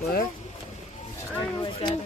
Where? There's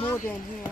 more down here.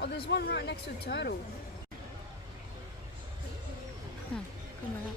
Oh, there's one right next to a turtle. Come on up.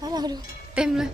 Hello. Tìm lên.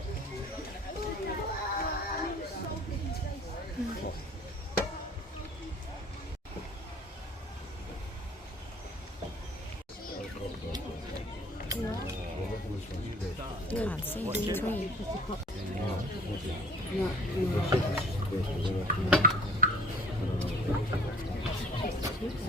Can't see the tree. I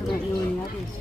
don't know any others.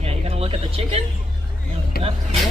Yeah, you're gonna look at the chicken?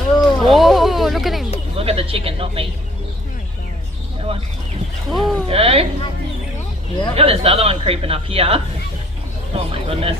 Oh, look at him. Look at the chicken, not me. That one. Oh. Okay. Yeah. Look at this other one creeping up here. Oh my goodness.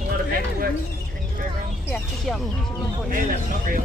A lot of paperwork. Things go wrong. Yeah, just young. Hey, that's not real.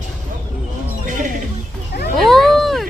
โอ้ย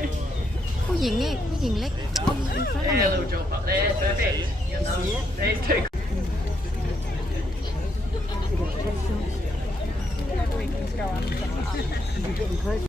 ผู้หญิงนี่ผู้หญิงเล็ก Hey, a little drop up there. Perfect. You know, there's two.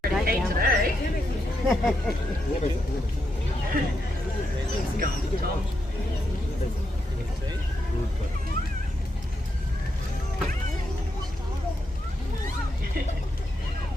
Pretty keen today. It's gone, Tom.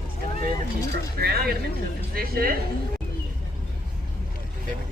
Just gonna move a few crops around, get them into position. Good one.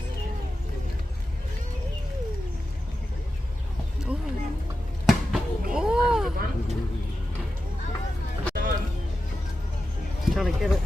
Trying to get it.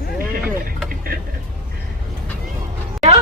Yeah.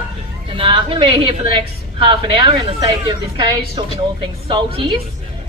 And I'm going to be here for the next half an hour in the safety of this cage, talking all things salties.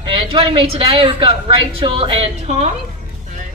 And joining me today, we've got Rachel and Tom,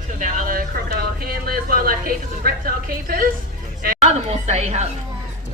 two of our other crocodile handlers, wildlife keepers and reptile keepers, and other more safe.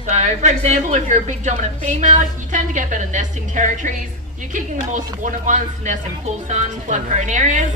So, for example, if you're a big dominant female, you tend to get better nesting territories. You're kicking the more subordinate ones to nest in full sun, flood prone areas.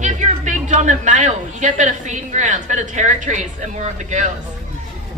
If you're a big dominant male, you get better feeding grounds, better territories, and more of the girls.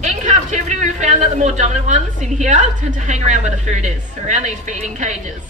In captivity, we found that the more dominant ones in here tend to hang around where the food is, around these feeding cages.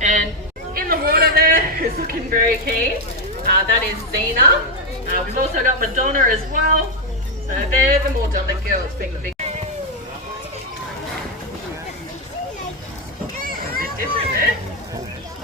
And in the water there, who's looking very keen, that is Xena. We've also got Madonna as well. So they're the more dominant girls, being the big.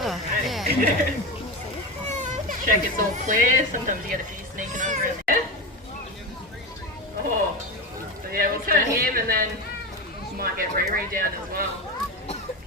Oh, yeah. Check it's all clear. Sometimes you get a few sneaking over around there. Oh, so yeah, we'll turn him and then might get Riri down as well.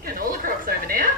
Getting all the crocs over now.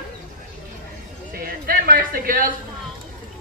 So yeah, they're most of the girls.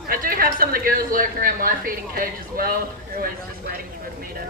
I do have some of the girls lurking around my feeding cage as well. They're always just waiting for me to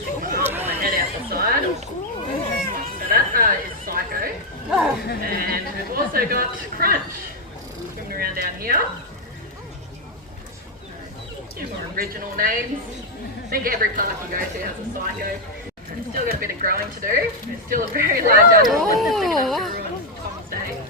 stick my head out the side. So that is Psycho. And we've also got Crunch swimming around down here. A few more original names. I think every park you go to has a Psycho. It's still got a bit of growing to do. It's still a very large animal. It's going to ruin Tom's day.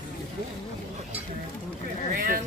Turn around.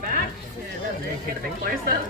Back. Yeah, that's it. Get a bit closer.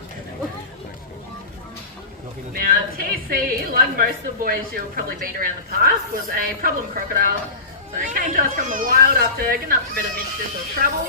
Now, TC, like most of the boys you'll probably meet around the park, was a problem crocodile. So it came to us from the wild after getting up to a bit of mischief or trouble.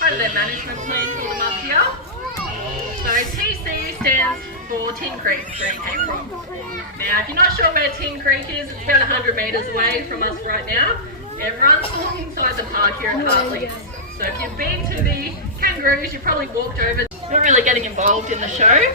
Part of their management plan pulled them up here. So TC stands for Tin Creek, where he came from. Now, if you're not sure where Tin Creek is, it's about 100 metres away from us right now. It runs along inside the park here at Hartley. So if you've been to the kangaroos, you've probably walked over. Not really getting involved in the show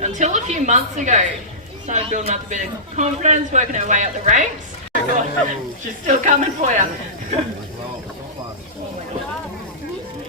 until a few months ago. Started building up a bit of confidence, working her way up the ranks. Oh God, she's still coming for you.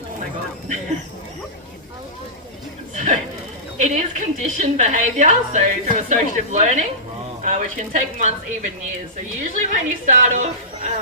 Oh my God. So it is conditioned behaviour, so through associative learning, which can take months, even years. So usually when you start off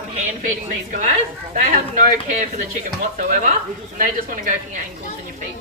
hand feeding these guys, they have no care for the chicken whatsoever, and they just want to go for your ankles and your feet.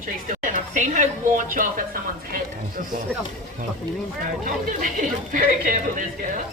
She's still, and I've seen her launch off at someone's head before. So Tom's going to be very careful, this girl.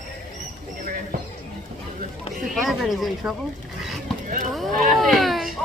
The firefighter's in trouble.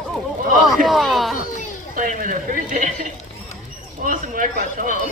Oh. Playing with her food there. Awesome work by Tom.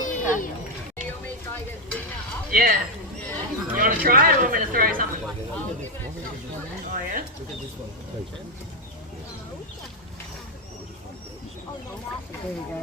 Yeah. You want to try it or want me to throw something? Oh yeah? There you go.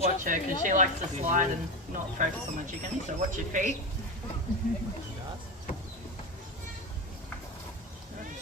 Watch her because she likes to slide and not focus on the chicken, so watch your feet.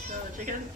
Throw the chicken.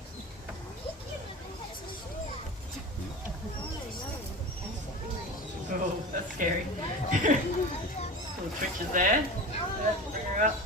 Oh, that's scary. Little twitches there. Bring her up.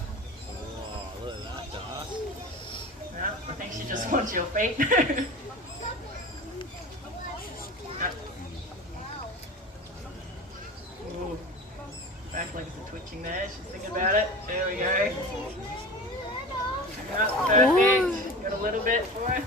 No, I think she just wants your feet. Ooh. Back legs are twitching there. She's thinking about it. There we go. Perfect. Got a little bit for her.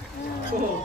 Ooh.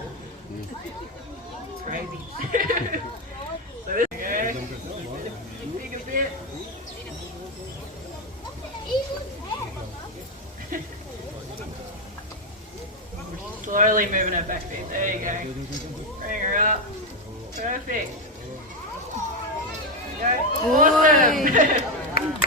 Crazy. So this big a bit. Slowly moving her back feet. There you go. Bring her up. Perfect. There you go. Awesome.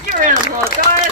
Give a round of applause, guys.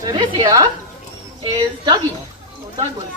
So this here is Dougie, or Douglas.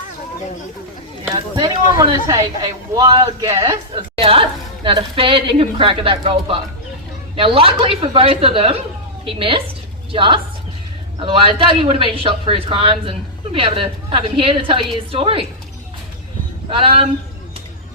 Now, does anyone want to take a wild guess of now the fair dinkum crack of that golfer? Now, luckily for both of them, he missed, just. Otherwise, Dougie would have been shot for his crimes and wouldn't be able to have him here to tell you his story. But,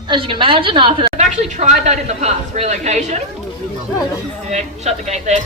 as you can imagine, after that, I've actually tried that in the past, relocation. Yeah, shut the gate there.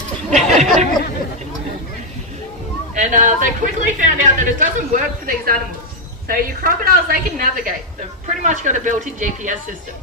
And they quickly found out that it doesn't work for these animals. So your crocodiles, they can navigate. They've pretty much got a built-in GPS system.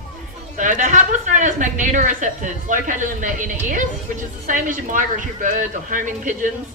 So they have what's known as magnetoreceptors located in their inner ears, which is the same as your migratory birds or homing pigeons.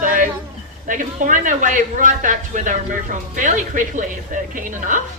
So they can find their way right back to where they were moved from fairly quickly if they're keen enough.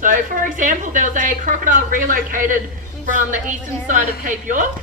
So for example, there was a crocodile relocated from the eastern side of Cape York.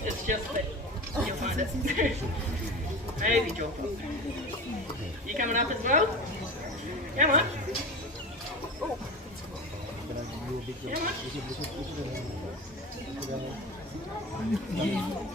It's just that you'll find it. Maybe drop off. You coming up as well? Come on. Come on.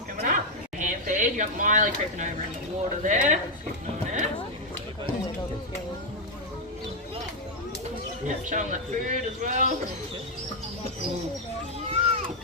Coming up. Hand feed. You got Miley creeping over in the water there. Yep, showing that food as well.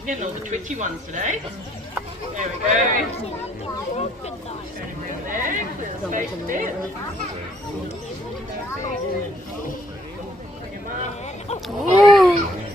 Getting all the twitchy ones today. There we go. Turn him over there. Clear the space a bit. Bring him up.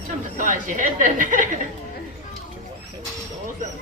Jump to size your head then. Awesome.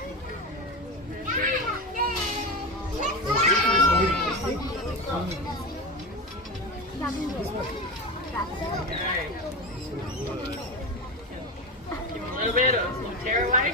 Give him a little bit of a little tearaway.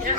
Yeah.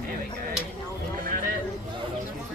There we go. Looking at it.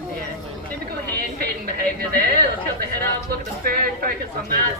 Yeah. Typical hand feeding behaviour there. They'll tilt the head up, look at the food, focus on that.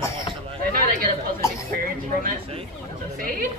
They know they get a positive experience from it. The feed.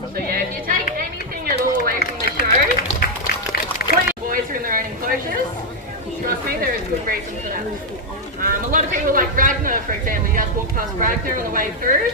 So yeah, if you take anything at all away from the show, plenty of boys are in their own enclosures. Trust me, there is good reason for that. A lot of people like Ragnar, for example, you guys walk past Ragnar on the way through.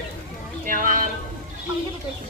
Now,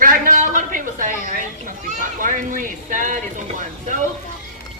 Ragnar, a lot of people say, he must be quite lonely, he's sad, he's all by himself.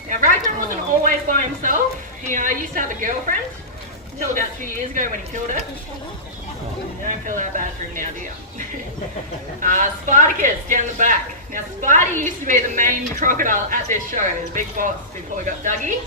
Now, Ragnar wasn't always by himself. He used to have a girlfriend until about 2 years ago when he killed her. You don't feel that bad for him now, do you? Spartacus, down the back. Now, Spidey used to be the main crocodile at this show, the big boss, before we got Dougie.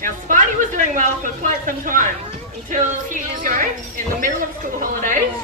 Now, Spidey was doing well for quite some time, until a few years ago, in the middle of school holidays,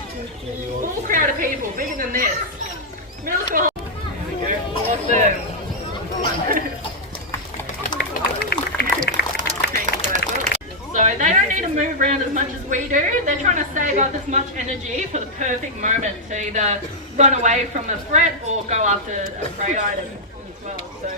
full crowd of people, bigger than this, Awesome. So they don't need to move around as much as we do. They're trying to save up as much energy for the perfect moment to either run away from a threat or go after a prey item as well. So,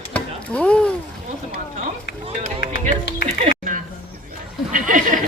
Ooh. awesome one, Tom. Show the fingers.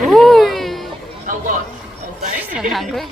Ooh. A lot, I'll say. I'm hungry.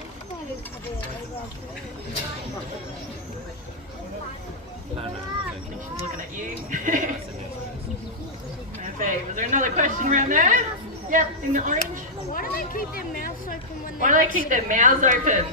She's looking at you. Okay, was there another question around there? Yep, in the orange. Why do they keep their mouths open when Why do they keep their mouths open?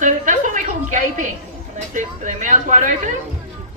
So that's what we call gaping. When they keep their mouths wide open.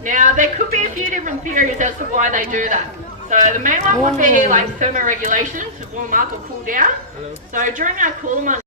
Now, there could be a few different theories as to why they do that. So the main one would be like thermoregulation, to warm up or cool down. So during our cooler months,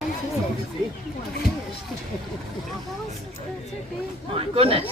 my goodness,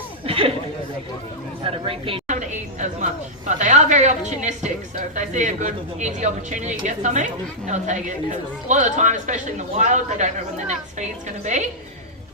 had a repeat. Don't eat as much, but they are very opportunistic. So if they see a good, easy opportunity to get something, they'll take it. Because a lot of the time, especially in the wild, they don't know when their next feed's going to be.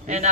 And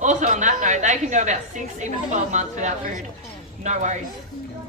also on that note, they can go about 6, even 12 months without food. No worries.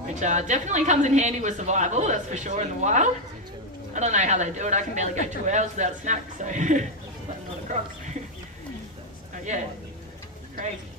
Which definitely comes in handy with survival, that's for sure, in the wild. I don't know how they do it. I can barely go 2 hours without a snack, so but not a crocs. Yeah, crazy.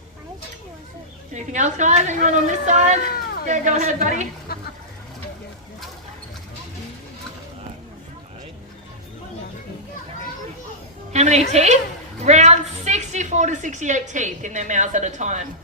Anything else, guys? Anyone on this side? Yeah, go ahead, buddy. How many teeth? Around 64 to 68 teeth in their mouths at a time.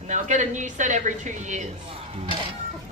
And they'll get a new set every 2 years.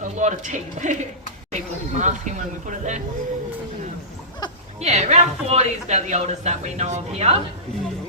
A lot of teeth. People masking when we put it there. Yeah, around 40 is about the oldest that we know of here.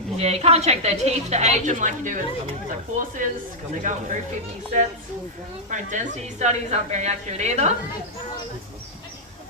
Yeah, you can't check their teeth to age them like you do with like horses, because they're going through 50 sets. Bone density studies aren't very accurate either.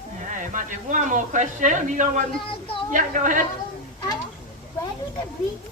Yeah, might do one more question. Have you got one? Yeah, go ahead. Where do the beaks?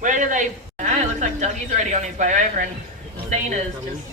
Where do they... it looks like Dougie's already on his way over and Zena's just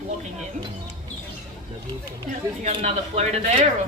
blocking him. Yeah, you got another floater there? Or...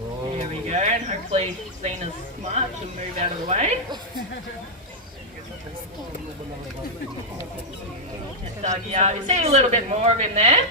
There we go, and hopefully Zena's smart and move out of the way. Dougie out. You see a little bit more of him there.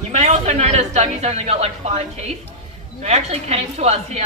You may also notice Dougie's only got like 5 teeth. So he actually came to us here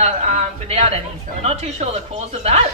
without any, so we're not too sure the cause of that.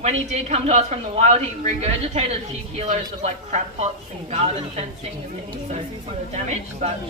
When he did come to us from the wild, he regurgitated a few kilos of like crab pots and garden fencing and things, so it's kind of damaged. But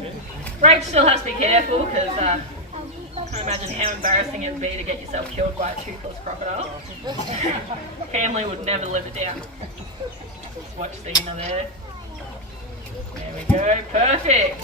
Rach still has to be careful because I can't imagine how embarrassing it would be to get yourself killed by a toothless crocodile. Family would never live it down. Just watch Zena there. There we go, perfect.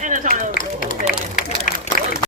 And a tiny little